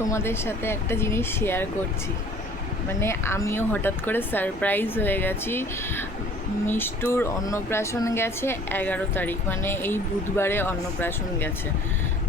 তোমাদের সাথে একটা জিনিস শেয়ার করছি, মানে আমিও হঠাৎ করে সারপ্রাইজ হয়ে গেছি। মিষ্টুর অন্নপ্রাশন গেছে 11 তারিখ, মানে এই বুধবারে অন্নপ্রাশন গেছে।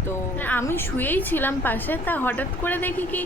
তো আমি শুয়েই ছিলাম পাশে, তা হঠাৎ করে দেখি কি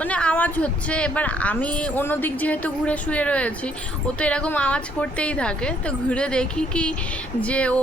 মানে আওয়াজ হচ্ছে। এবার আমি অন্যদিক যেহেতু ঘুরে শুয়ে রয়েছি, ও তো এরকম আওয়াজ করতেই থাকে, তো ঘুরে দেখি কি যে ও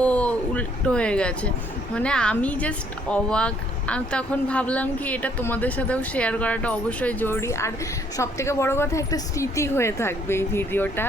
উল্টো হয়ে গেছে। মানে আমি জাস্ট অবাক। আমি তখন ভাবলাম কি এটা তোমাদের সাথেও শেয়ার করাটা অবশ্যই জরুরি, আর সবথেকে বড় কথা একটা স্মৃতি হয়ে থাকবে এই ভিডিওটা।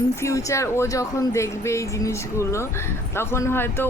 ইন ফিউচার ও যখন দেখবে এই জিনিসগুলো, তখন হয়তো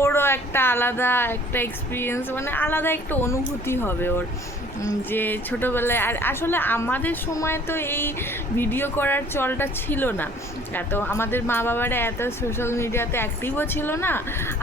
ওরও একটা আলাদা একটা এক্সপিরিয়েন্স, মানে আলাদা একটা অনুভূতি হবে ওর, যে ছোটোবেলায়। আর আসলে আমাদের সময় তো এই ভিডিও করার চলটা ছিল না, এত আমাদের মা বাবারা এত সোশ্যাল মিডিয়াতে অ্যাক্টিভও ছিল না,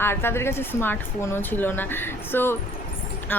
আর তাদের কাছে স্মার্টফোনও ছিল না। সো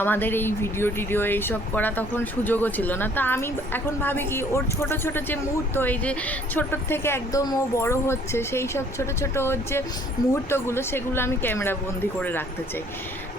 আমাদের এই ভিডিও টিডিও এইসব করা তখন সুযোগও ছিল না। তা আমি এখন ভাবি কি ওর ছোট ছোট যে মুহূর্ত, এই যে ছোটোর থেকে একদম ও বড় হচ্ছে, সেই সব ছোট ছোট ওর যে মুহূর্তগুলো, সেগুলো আমি ক্যামেরা বন্দি করে রাখতে চাই।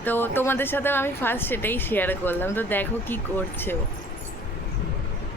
তো তোমাদের সাথেও আমি ফার্স্ট সেটাই শেয়ার করলাম। তো দেখো কি করছে ও।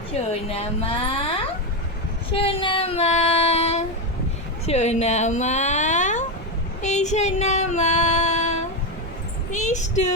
সোনা মা, সোনা মা, সোনা মা, এই সোনা মা, মিষ্টু,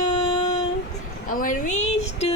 আমার মিষ্টু,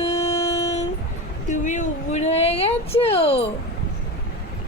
তুমি উপুর হয়ে গেছো।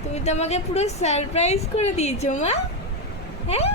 তুমি তো আমাকে পুরো সারপ্রাইজ করে দিয়েছো মা। হ্যাঁ,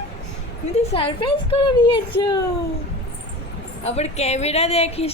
তুমি তো সারপ্রাইজ করে দিয়েছো। আবার ক্যামেরা দেখে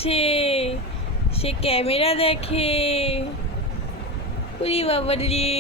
সে ক্যামেরা দেখে। উরি বাবারি,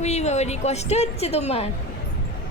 উরি বাবারি, কষ্ট হচ্ছে তোমার?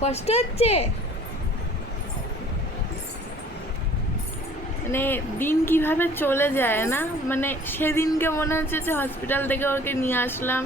কষ্ট হচ্ছে? মানে দিন কিভাবে চলে যায় না, মানে সেদিনকে মনে হচ্ছে যে হসপিটাল থেকে ওকে নিয়ে আসলাম,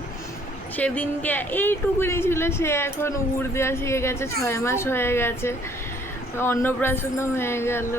সেদিনকে এইটুকুনি ছিল, সে এখন উড় দেওয়া শিখে গেছে, 6 মাস হয়ে গেছে, অন্নপ্রাশনও হয়ে গেল।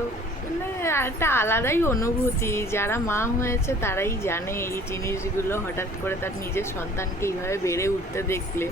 মানে একটা আলাদাই অনুভূতি, যারা মা হয়েছে তারাই জানে এই জিনিসগুলো। হঠাৎ করে তার নিজের সন্তানকে এইভাবে বেড়ে উঠতে দেখলে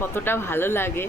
কতটা ভালো লাগে।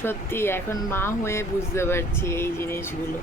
সত্যি এখন মা হয়ে বুঝতে পারছি এই জিনিসগুলো।